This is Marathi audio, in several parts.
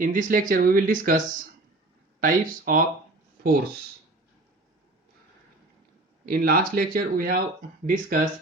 In this lecture, we will discuss types of force. In last lecture, we have discussed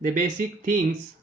the basic things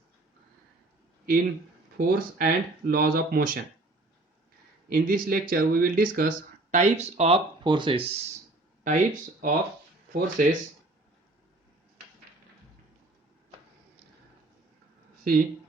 in force and laws of motion. In this lecture, we will discuss types of forces. Types of forces. See,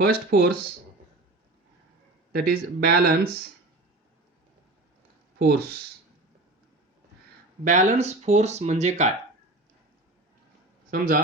first force, that is balance force. Balance force म्हणजे काय? समजा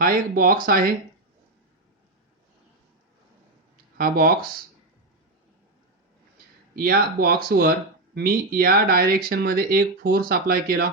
हा एक बॉक्स आहे, हा बॉक्स, या बॉक्सवर मी या डायरेक्शन मध्ये एक फोर्स अप्लाय केला.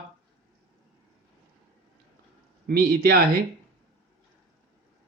मी इथे आहे,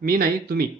मी नाही तुम्ही.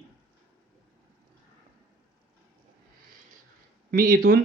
मी इथून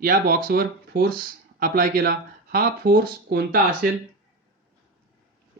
या बॉक्सवर फोर्स अप्लाय केला. हा फोर्स कोणता असेल?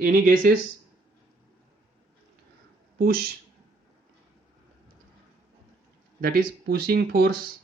Any guesses? Push, that is pushing force.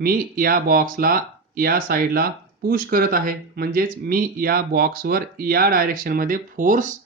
मी या बॉक्सला या साईडला पुश करत आहे, म्हणजेच मी या बॉक्सवर या डायरेक्शन मध्ये फोर्स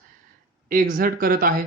एक्झर्ट करत आहे.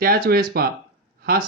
त्याच वेळेस पहा, हा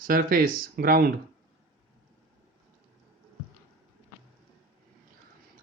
सरफेस ग्राउंड,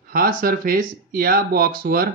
हा सरफेस या बॉक्सवर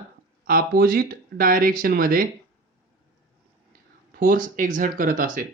अपोजिट डायरेक्शन मध्ये फोर्स एक्झर्ट करत असेल,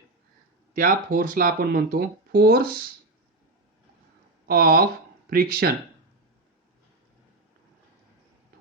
त्या फोर्सला आपण म्हणतो force of friction.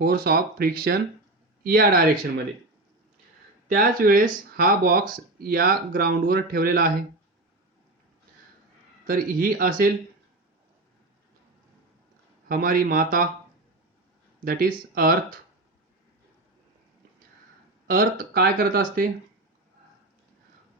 Force of friction या डायरेक्शन मध्ये. त्याच वेळेस हा बॉक्स या ग्राउंडवर ठेवलेला आहे, तर ही असेल हमारी माता, दॅट इज अर्थ. अर्थ काय करत असते?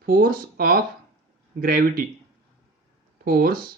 Force of gravity. Force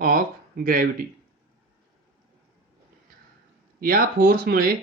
of gravity. या फोर्समुळे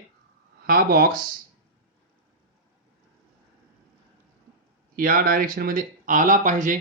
हा बॉक्स या डायरेक्शन मध्ये आला पाहिजे,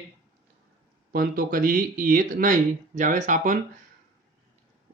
पण तो कधीही येत नाही. ज्यावेळेस आपण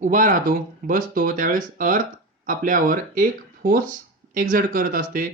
उभा राहतो, बसतो, त्यावेळेस अर्थ आपल्यावर एक फोर्स एक्झर्ट करत असते,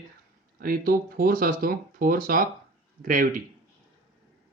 आणि तो फोर्स असतो force of gravity.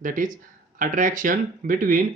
That is attraction between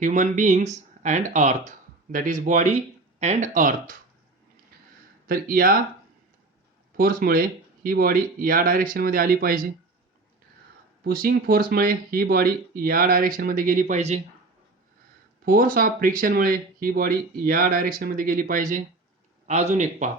human beings and अर्थ, दॅट इज बॉडी अँड अर्थ. तर या फोर्समुळे ही बॉडी या डायरेक्शन मध्ये आली पाहिजे. पुशिंग फोर्समुळे ही बॉडी या डायरेक्शन मध्ये गेली पाहिजे. फोर्स ऑफ फ्रिक्शनमुळे ही बॉडी या डायरेक्शन मध्ये गेली पाहिजे. अजून एक पहा,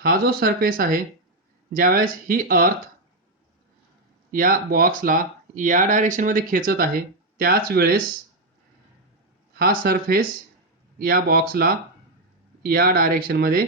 हा जो सरफेस आहे, ज्यावेळेस ही अर्थ या बॉक्सला या डायरेक्शन मध्ये खेचत आहे, त्याच वेळेस हा सरफेस या बॉक्सला या डायरेक्शन मध्ये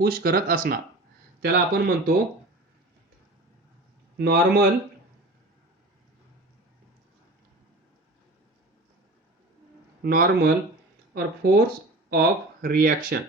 पुश करत असणार. त्याला आपण म्हणतो नॉर्मल और force of reaction.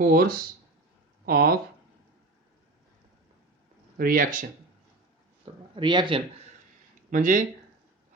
Force of reaction. Reaction म्हणजे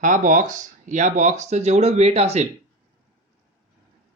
हा बॉक्स, या बॉक्सचं जेवढं वेट असेल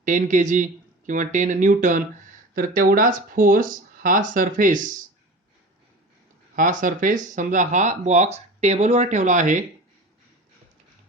10 kg किंवा 10 न्यूटन, तर तेवढाच फोर्स हा सरफेस समजा हा बॉक्स टेबलवर ठेवला आहे.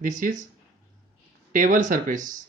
This is table surface.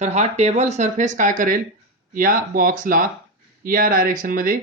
तर हा टेबल सरफेस काय करेल? या बॉक्सला या डायरेक्शन मध्ये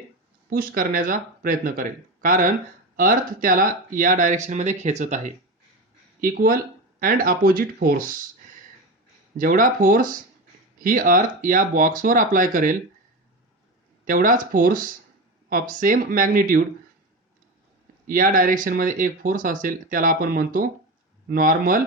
पुश करण्याचा प्रयत्न करेल, कारण अर्थ त्याला या डायरेक्शन मध्ये खेचत आहे. Equal and opposite force. जेवढा फोर्स ही अर्थ या बॉक्सवर अप्लाय करेल, तेवढाच फोर्स ऑफ सेम मॅग्निट्यूड या डायरेक्शन मध्ये एक फोर्स असेल, त्याला आपण म्हणतो नॉर्मल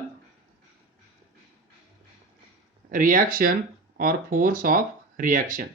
रिएक्शन और फोर्स ऑफ रिएक्शन.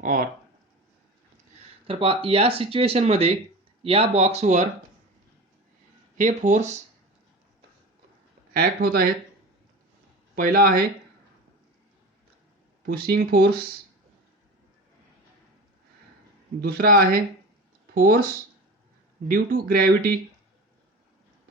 और तर पहा, या सिच्युएशन मध्ये या बॉक्सवर हे फोर्स ऍक्ट होत आहेत. पहिला आहे पुशिंग फोर्स. दुसरा आहे force due to gravity.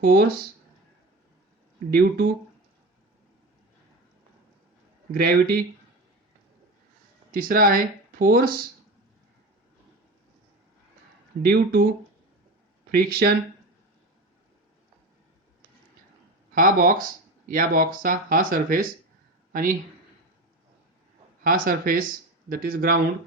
Force due to gravity. तिसरा आहे फोर्स ड्यू टू फ्रिक्शन. हा बॉक्स, या बॉक्सचा हा सरफेस आणि हा सरफेस दॅट इज ग्राउंड,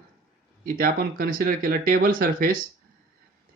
इथे आपण कन्सिडर केलं टेबल सरफेस,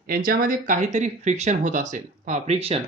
यांच्यामध्ये काहीतरी फ्रिक्शन होत असेल. फ्रिक्शन.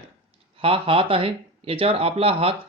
हा हात आहे, याच्यावर आपला हात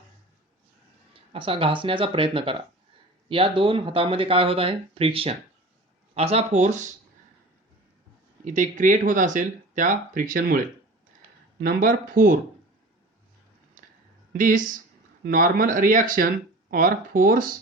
असा घासण्याचा प्रयत्न करा. या दोन हातामध्ये काय होत आहे? फ्रिक्शन. असा फोर्स इथे क्रिएट होत असेल त्या फ्रिक्शनमुळे. Number 4, this normal reaction or force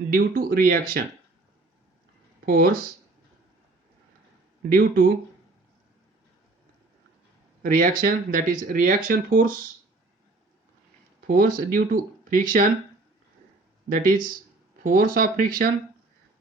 due to reaction. Force due to reaction, that is reaction force. Force due to friction, that is force of friction.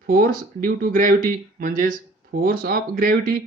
Force due to gravity म्हणजेच force of gravity.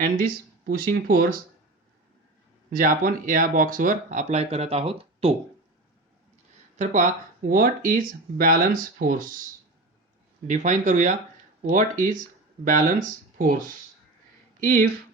and this pushing force जे आपण या बॉक्सवर अप्लाय करत आहोत तो. तर पहा, what is balance force. Define करूया. What is balance force. If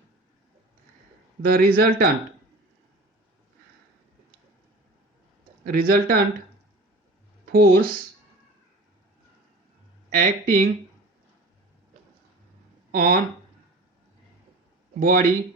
the resultant force acting on body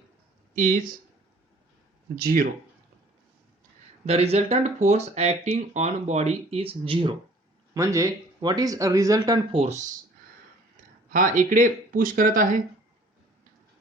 is 0. The resultant force acting on body is 0. म्हणजे what is a resultant force. हा इकडे पुश करत आहे,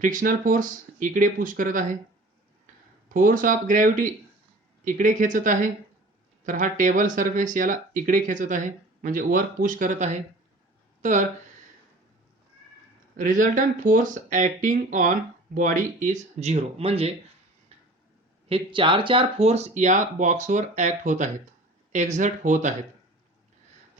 फ्रिक्शनल फोर्स इकडे पुश करत आहे, फोर्स ऑफ ग्रॅव्हिटी इकडे खेचत आहे, तर हा टेबल सरफेस याला इकडे खेचत आहे, म्हणजे वर पुश करत आहे. तर resultant force acting on body is 0. म्हणजे हे चार फोर्स या बॉक्सवर ऍक्ट होत आहेत, एक्झर्ट होत आहेत.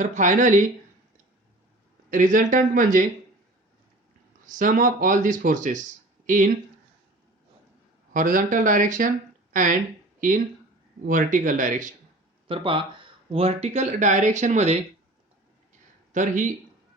तर फायनली रिझल्टंट म्हणजे sum of all these forces in horizontal direction and in vertical direction. तर पहा, व्हर्टिकल डायरेक्शन मध्ये तर ही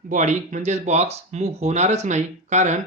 बॉडी म्हणजे बॉक्स मूव्ह होणारच नाही, कारण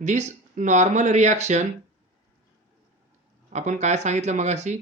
दिस नॉर्मल रिॲक्शन आपण काय सांगितलं मगाशी,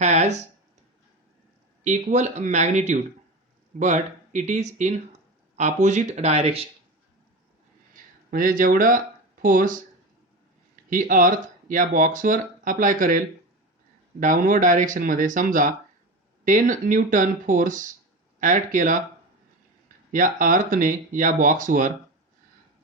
has equal magnitude but it is in opposite direction. म्हणजे जेवढा फोर्स ही अर्थ या बॉक्सवर अप्लाय करेल डाऊनवर्ड डायरेक्शनमध्ये, समजा 10 न्यूटन फोर्स ॲड केला या अर्थने या बॉक्सवर,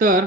तर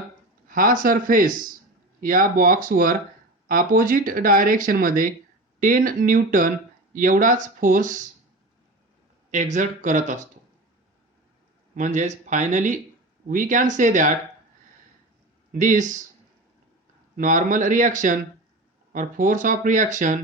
हा सरफेस या बॉक्सवर अपोजिट डायरेक्शनमध्ये 10 न्यूटन एवढाच फोर्स एक्झर्ट करत असतो. म्हणजेच finally we can say that this normal reaction or force of reaction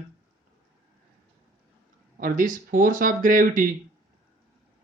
or this force of gravity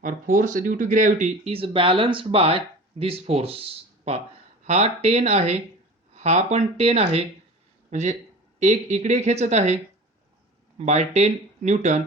or force due to gravity is balanced by this force. हा 10 आहे, हा पण 10 आहे, म्हणजे एक इकडे खेचत आहे बाय 10 न्यूटन,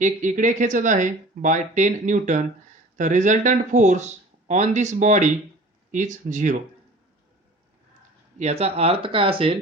एक इकडे खेचत आहे बाय 10 न्यूटन. तर resultant force on this body is 0. याचा अर्थ काय असेल,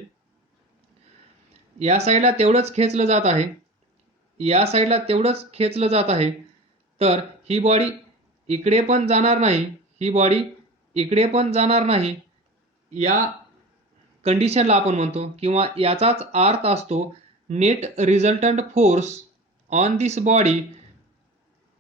या साईडला तेवढंच खेचलं जात आहे, या साईडला तेवढंच खेचलं जात आहे, तर ही बॉडी इकडे पण जाणार नाही, ही बॉडी इकडे पण जाणार नाही. या कंडिशनला आपण म्हणतो, किंवा याचाच अर्थ असतो net resultant force on this body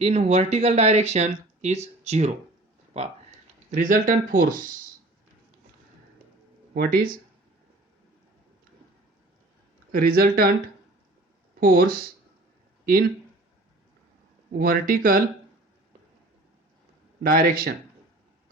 in vertical direction is 0. Resultant force, what is resultant force in vertical direction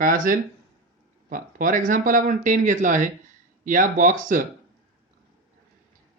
काय असेल. फॉर एक्झाम्पल आपण 10 घेतला आहे, या बॉक्सचं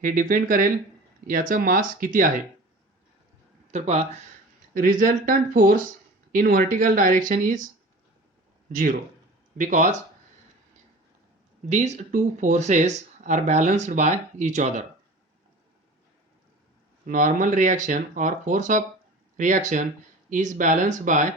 हे डिपेंड करेल याचं मास किती आहे. तर पहा, resultant force in vertical direction is 0 because these two forces are balanced by each other. Normal reaction or force of reaction is balanced by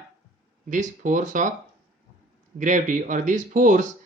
this force of gravity, or this force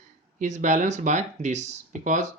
is balanced by this because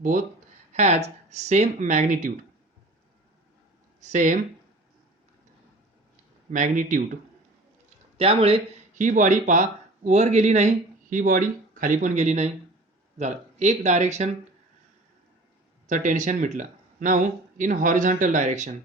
both has same magnitude. त्यामुळे ही बॉडी वर गेली नाही, ही बॉडी खाली पण गेली नाही. झालं, एक डायरेक्शनचं टेन्शन मिटलं. Now in horizontal direction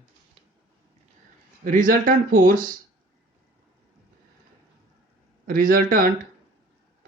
resultant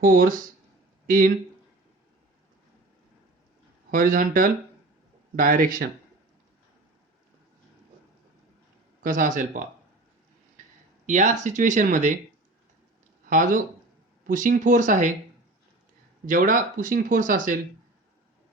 force in horizontal direction कसा असेल पहा. या सिच्युएशनमध्ये हा जो पुशिंग फोर्स आहे, जेवढा पुशिंग फोर्स असेल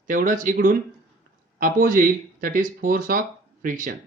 तेवढाच इकडून अपोज येईल, that is force of friction.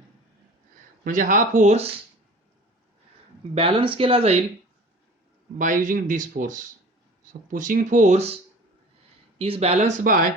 म्हणजे हा फोर्स बॅलन्स केला जाईल by using this force. So pushing force is balanced by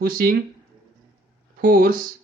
pushing force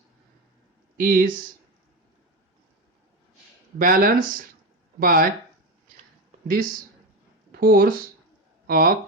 is balanced by this force of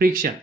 friction.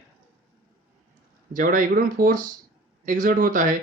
जेवढा इकडून फोर्स एक्झर्ट होत आहे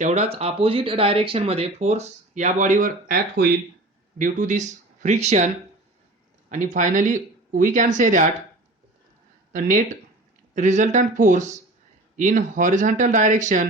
तेवढाच अपोजिट डायरेक्शन मध्ये फोर्स या बॉडीवर ऍक्ट होईल ड्यू टू दिस फ्रिक्शन. आणि finally we can say that the net resultant force in horizontal direction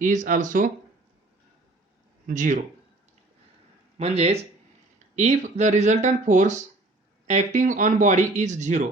is also 0. म्हणजेच if the resultant force acting on body is 0,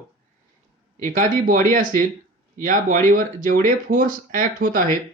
एखादी बॉडी असेल, या बॉडीवर जेवढे फोर्स ऍक्ट होत आहेत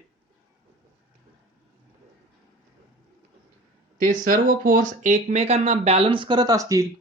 ते सर्व फोर्स एकमेकांना बॅलन्स करत असतील.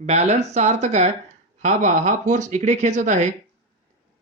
बॅलन्सचा अर्थ काय, हा फोर्स इकडे खेचत आहे,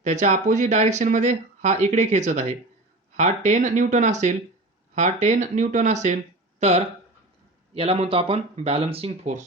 त्याच्या अपोजिट डायरेक्शन मध्ये हा इकडे खेचत आहे. हा 10 न्यूटन असेल, हा 10 न्यूटन असेल, तर याला म्हणतो आपण बॅलन्सिंग फोर्स.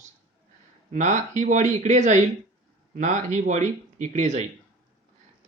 ना ही बॉडी इकडे जाईल ना ही बॉडी इकडे जाईल.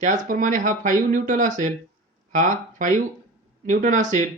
त्याचप्रमाणे हा 5 न्यूटन असेल, हा 5 न्यूटन असेल,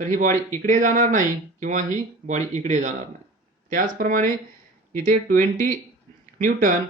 तर ही बॉडी इकडे जाणार नाही किंवा ही बॉडी इकडे जाणार नाही. त्याचप्रमाणे इथे 20 न्यूटन,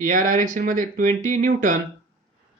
या डायरेक्शन मध्ये 20 न्यूटन,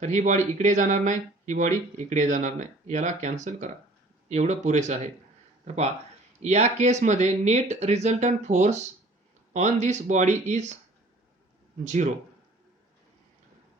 तर ही बॉडी इकडे जाणार नाही, ही बॉडी इकडे जाणार नाही. याला कॅन्सल करा, एवढं पुरेसं आहे. तर पहा, या केसमध्ये net resultant force on this body is 0.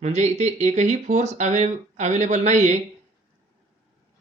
म्हणजे इथे एकही फोर्स अवेलेबल नाहीये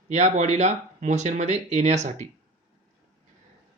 या बॉडीला मोशन मध्ये येण्यासाठी.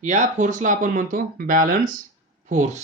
या फोर्सला आपण म्हणतो बॅलन्स फोर्स.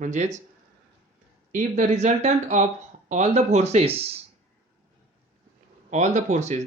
म्हणजेच if the resultant of all the forces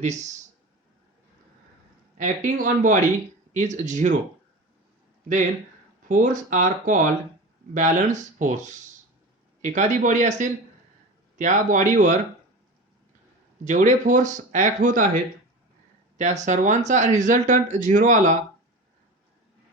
this acting on body is 0, then force are called balance force. एखादी बॉडी असेल, त्या बॉडीवर जेवढे फोर्स ऍक्ट होत आहेत त्या सर्वांचा रिझल्टंट 0 आला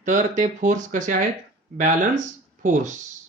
तर ते फोर्स कसे आहेत, बॅलन्स फोर्स.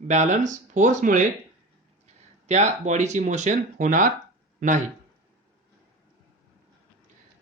बॅलन्स फोर्समुळे त्या बॉडीची मोशन होणार नाही.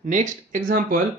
Next example,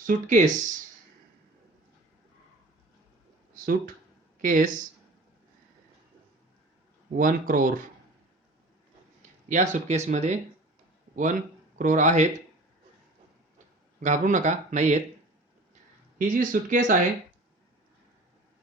suitcase 1 crore. या सूटकेसमध्ये 1 crore आहेत, घाबरू नका, नाही आहेत. ही जी सूटकेस आहे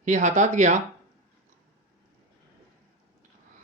ही हातात घ्या.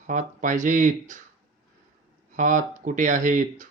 हात पाहिजेत, हात कुठे आहेत,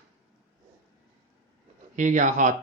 हे घ्या हात.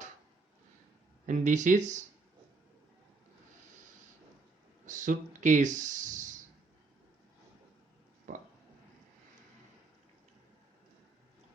and this is suitcase.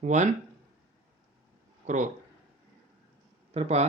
1 crore. तर पहा,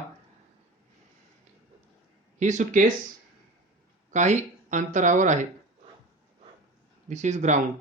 ही सूटकेस काही अंतरावर आहे. This is ground.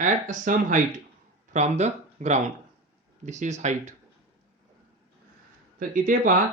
at some height from the ground. This is height. तर इथे पहा,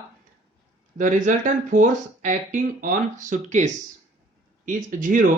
the resultant force acting on suitcase is 0.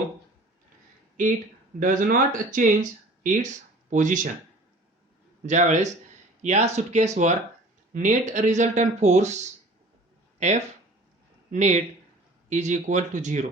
It does not change its position. ज्यावेळेस या सुटकेसवर net resultant force F net is equal to 0.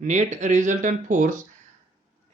Net resultant force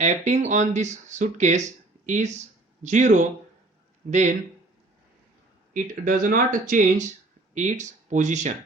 acting on this suitcase is 0, then it does not change its position.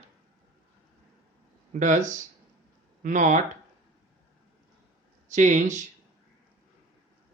Does not change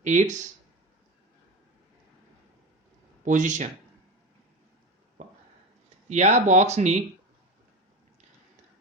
its position. या बॉक्सनी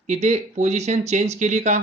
इथे पोझिशन चेंज केली का?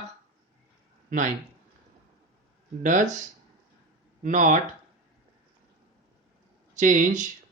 नाही. does not change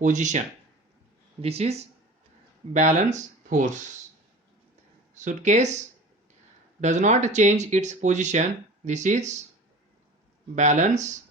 position. This is balance force. Suitcase does not change its position. This is balance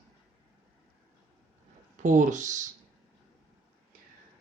force.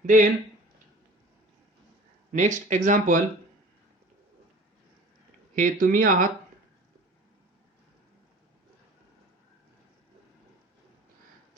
Then next example, हे तुम्ही आहात.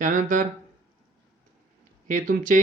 त्यानंतर हे तुमचे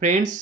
फ्रेंड्स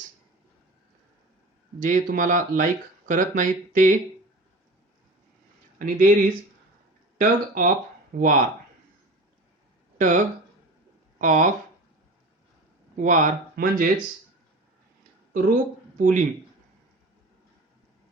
जे तुम्हाला लाईक करत नाहीत ते. आणि there is tug of war. Tug of war म्हणजेच रोप पुलिंग.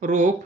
रोप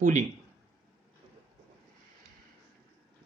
पुलिंग.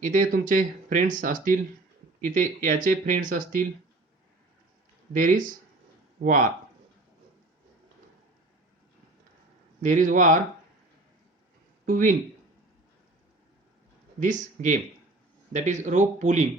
इथे तुमचे फ्रेंड्स असतील, इथे याचे फ्रेंड्स असतील. There is war. There is war to win this game, that is rope pulling.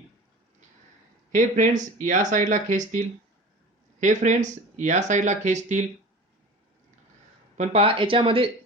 हे फ्रेंड्स या साईडला खेचतील, हे फ्रेंड्स या साईडला खेचतील. पण पहा, याच्यामध्ये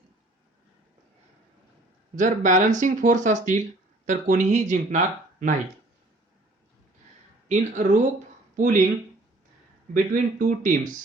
जर बॅलन्सिंग फोर्स असतील तर कोणीही जिंकणार नाही. In rope pulling between two teams,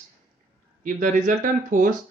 if the resultant force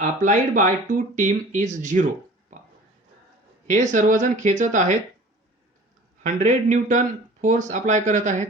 applied by two team is 0. हे सर्वजण खेचत आहेत, 100 न्यूटन फोर्स अप्लाय करत आहेत.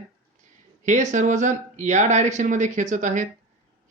हे सर्वजण या डायरेक्शन मध्ये खेचत आहेत,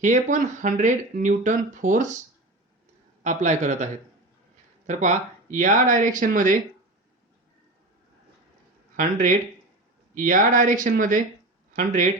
हे पण 100 न्यूटन फोर्स अप्लाय करत आहेत. तर पहा, या डायरेक्शन मध्ये 100, या डायरेक्शन मध्ये 100,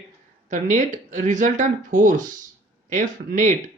तर net resultant force F net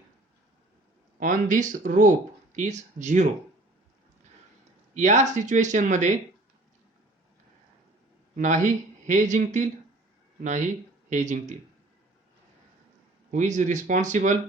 on this rope is 0. या सिच्युएशन मध्ये नाही हे जिंकतील, नाही हे जिंकतील. Who is responsible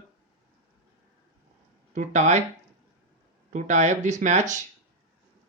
to tie up this match,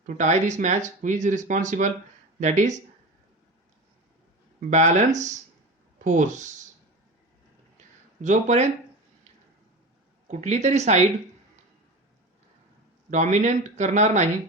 to tie this match? Who is responsible? That is balance force. जोपर्यंत कुठली तरी साइड डॉमिनेट करणार नाही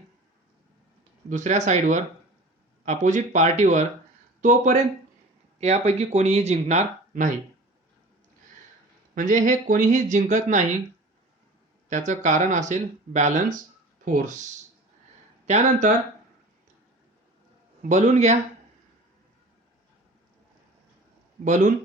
दुसऱ्या साइडवर, अपोजिट पार्टीवर, तोपर्यंत यापैकी कोणीही जिंकणार नाही. म्हणजे हे कोणीही जिंकत नाही, त्याचं कारण असेल बॅलन्स फोर्स. त्यानंतर बलून घ्या. Balloon,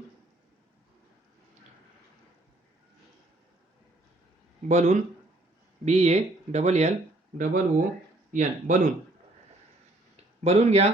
balloon BALLOON, balloon. Balloon घ्या.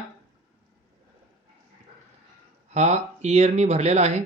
हा इयरनी भरलेला आहे.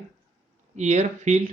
इयर फील्ड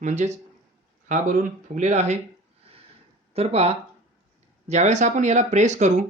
म्हणजेच हा बलून फुगलेला आहे. तर पहा, ज्यावेळेस आपण याला प्रेस करू,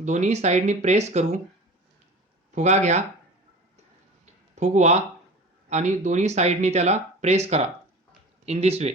दोन्ही साइडनी प्रेस करू, फुगा घ्या, फुगवा आणि दोन्ही साइडनी त्याला प्रेस करा. इन दिस वे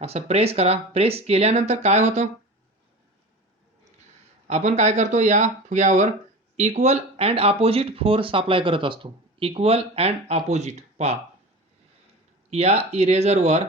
असं प्रेस करा. प्रेस केल्यानंतर काय होतं? आपण काय करतो, या फुग्यावर equal and opposite force apply करत असतो. Equal and opposite. पहा, या इरेजरवर,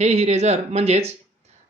हे इरेजर म्हणजेच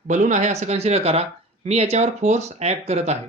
बलून आहे असं कन्सिडर करा, मी याच्यावर फोर्स ॲक्ट करत आहे.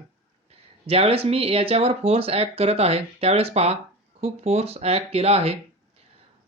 ज्यावेळेस मी याच्यावर फोर्स ॲक्ट करत आहे त्यावेळेस पहा खूप फोर्स ॲक्ट केला आहे,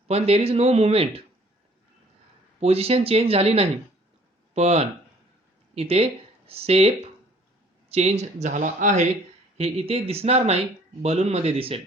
पण there is no movement, position change झाली नाही. पण इथे शेप चेंज झाला आहे हे इथे दिसणार नाही, बलूनमध्ये दिसेल.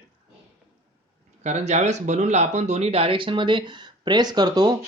कारण ज्यावेळेस बलूनला आपण दोन्ही डायरेक्शनमध्ये प्रेस करतो,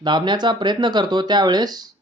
दाबण्याचा प्रयत्न करतो, त्यावेळेस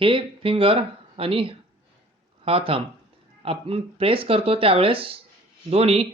हे फिंगर आणि हा थंब आपण प्रेस करतो त्यावेळेस दोन्ही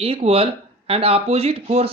equal and opposite force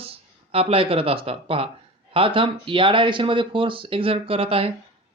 apply करत असतात. पहा, हा थंब या डायरेक्शनमध्ये फोर्स एक्झर्ट करत आहे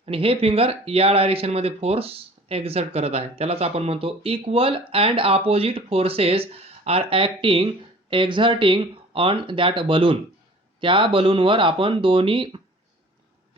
आणि हे फिंगर या डायरेक्शनमध्ये फोर्स एक्झर्ट करत आहे. त्यालाच आपण म्हणतो equal and opposite forces are acting exerting on that balloon. त्या बलूनवर आपण दोन्ही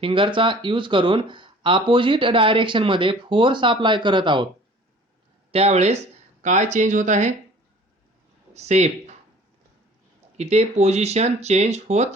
फिंगरचा यूज करून अपोजिट डायरेक्शनमध्ये फोर्स अप्लाय करत आहोत. त्यावेळेस काय चेंज होत आहे? शेप. इथे पोझिशन चेंज होत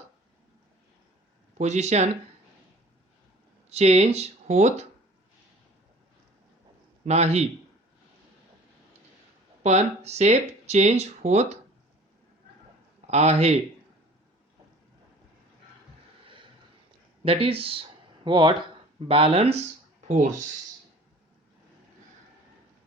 नाही, पण शेप चेंज होत आहे. That is what balance force.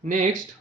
Next,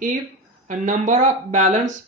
if number of balance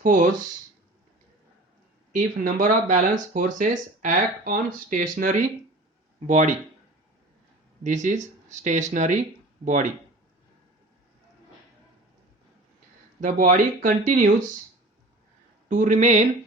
forces act on stationary body, this is stationary body, the body continues to remain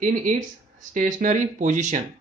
in its stationary position.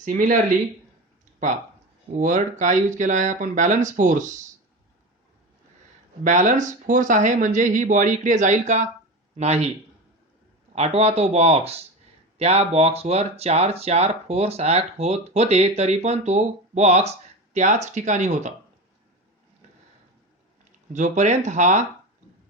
Similarly, word काय यूज केला आहे आपण? Balance force. बॅलन्स फोर्स आहे म्हणजे ही बॉडी इकडे जाईल का? नाही. आठवा तो बॉक्स, त्या बॉक्सवर चार फोर्स ऍक्ट होत होते तरी पण तो बॉक्स त्याच ठिकाणी होता. जोपर्यंत हा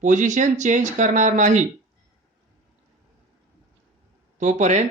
पोझिशन चेंज करणार नाही तोपर्यंत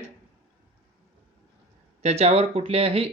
त्याच्यावर कुठल्याही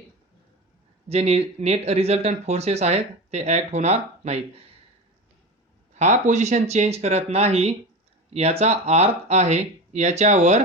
जे नेट रिझल्टंट फोर्सेस आहेत ते ऍक्ट होणार नाहीत. हा पोझिशन चेंज करत नाही याचा अर्थ आहे याच्यावर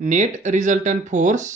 नेट रिझल्टंट फोर्स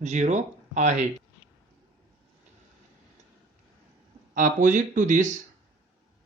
0 आहे. अपोजिट टू दिस,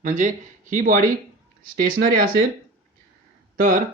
म्हणजे ही बॉडी स्टेशनरी असेल तर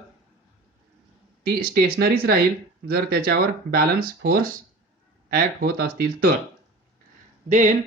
ती स्टेशनरीच राहील जर त्याच्यावर बॅलन्स फोर्स ऍक्ट होत असतील तर. देन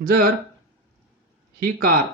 जर ही कार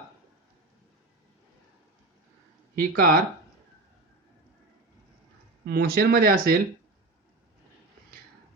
मोशन मध्ये असेल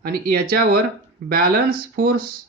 आणि याच्यावर बॅलन्स फोर्स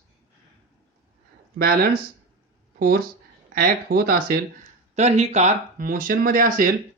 ऍक्ट होत असेल तर ही कार मोशन मध्ये असेल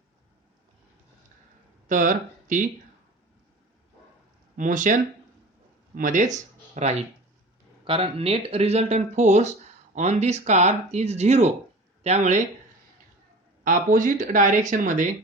तर ती मोशन मध्येच राहील. कारण net resultant force on this car is 0. त्यामुळे अपोजिट डायरेक्शन मध्ये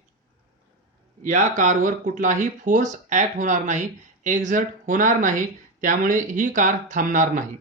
या कारवर कुठलाही फोर्स ऍक्ट होणार नाही, एक्झर्ट होणार नाही, त्यामुळे ही कार थांबणार नाही.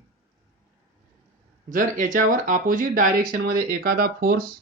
जर याच्यावर अपोजिट डायरेक्शन मध्ये एखादा फोर्स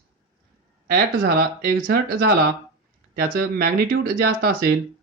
ऍक्ट झाला, एक्झर्ट झाला, त्याचं मॅग्निट्यूड जास्त असेल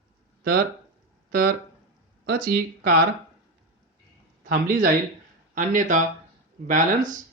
तरच ही कार थांबली जाईल. अन्यथा बॅलन्स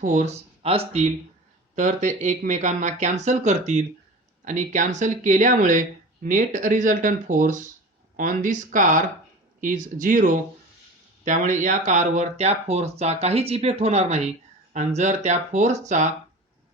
फोर्स असतील तर ते एकमेकांना कॅन्सल करतील आणि कॅन्सल केल्यामुळे net resultant force on this car is 0. त्यामुळे या कारवर त्या फोर्सचा काहीच इफेक्ट होणार नाही. आणि जर त्या फोर्सचा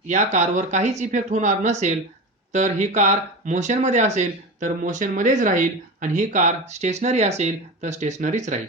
या कारवर काहीच इफेक्ट होणार नसेल तर ही कार मोशन मध्ये असेल तर मोशन मध्येच राहील आणि ही कार स्टेशनरी असेल तर स्टेशनरीच राहील.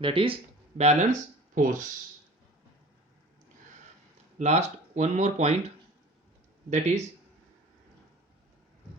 That is balance force. Last one more point, that is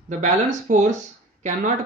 the balance force cannot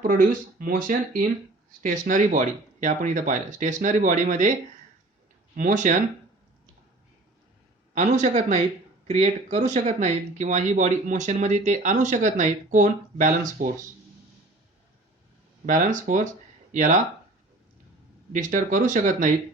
produce motion in stationary body. हे आपण इथे पाहिलं, स्टेशनरी बॉडी मध्ये मोशन आणू शकत नाहीत, क्रिएट करू शकत नाहीत, किंवा ही बॉडी मोशनमध्ये ते आणू शकत नाहीत. कोण? Balance force. बॅलन्स फोर्स याला डिस्टर्ब करू शकत नाहीत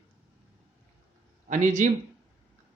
आणि जी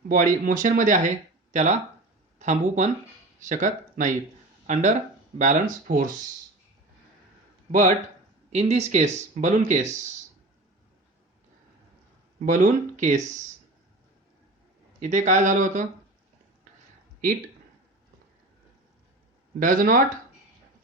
बॉडी मोशनमध्ये आहे त्याला थांबवू पण शकत नाहीत under balance force. But in this case, balloon case, इथे काय झालं होतं? It does not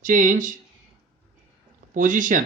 change position,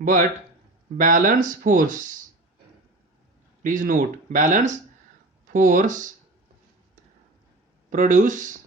but balance force, please note, balance force produce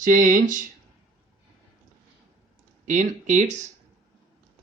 change in its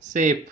shape,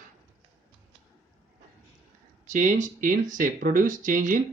produce change in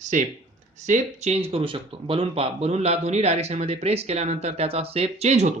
shape. Shape change करू शकतो. बलून पहा, बलूनला दोन्ही डायरेक्शन मध्ये प्रेस केल्यानंतर त्याचा शेप चेंज होतो.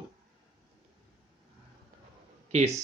केस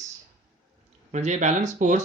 म्हणजे बॅलन्स फोर्स.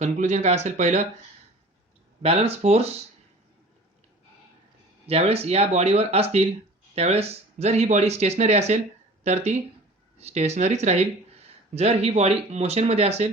कन्क्लुजन काय असेल? पहिलं, बॅलन्स फोर्स ज्यावेळेस या बॉडीवर असतील त्यावेळेस जर ही बॉडी स्टेशनरी असेल तर ती स्टेशनरीच राहील. जर ही बॉडी मोशनमध्ये असेल,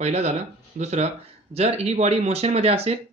पहिलं झालं. दुसरं, जर ही बॉडी मोशनमध्ये असेल,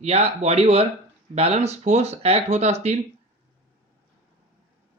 या बॉडीवर बॅलन्स फोर्स ऍक्ट होत असतील,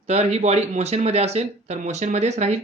तर ही बॉडी मोशनमध्ये असेल तर मोशनमध्येच राहील.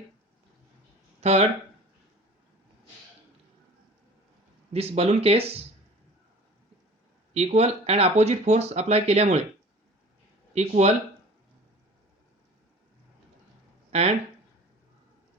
Third, this balloon case equal and opposite force apply केल्यामुळे, equal and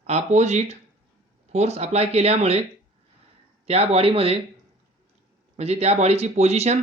opposite force apply केल्यामुळे त्या बॉडीमध्ये, म्हणजे त्या बॉडीची position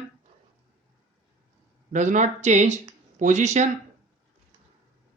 does not change, position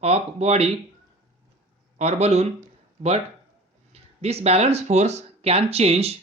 of body or balloon, but this balance force can change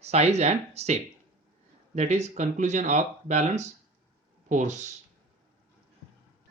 size and shape. That is conclusion of balance force.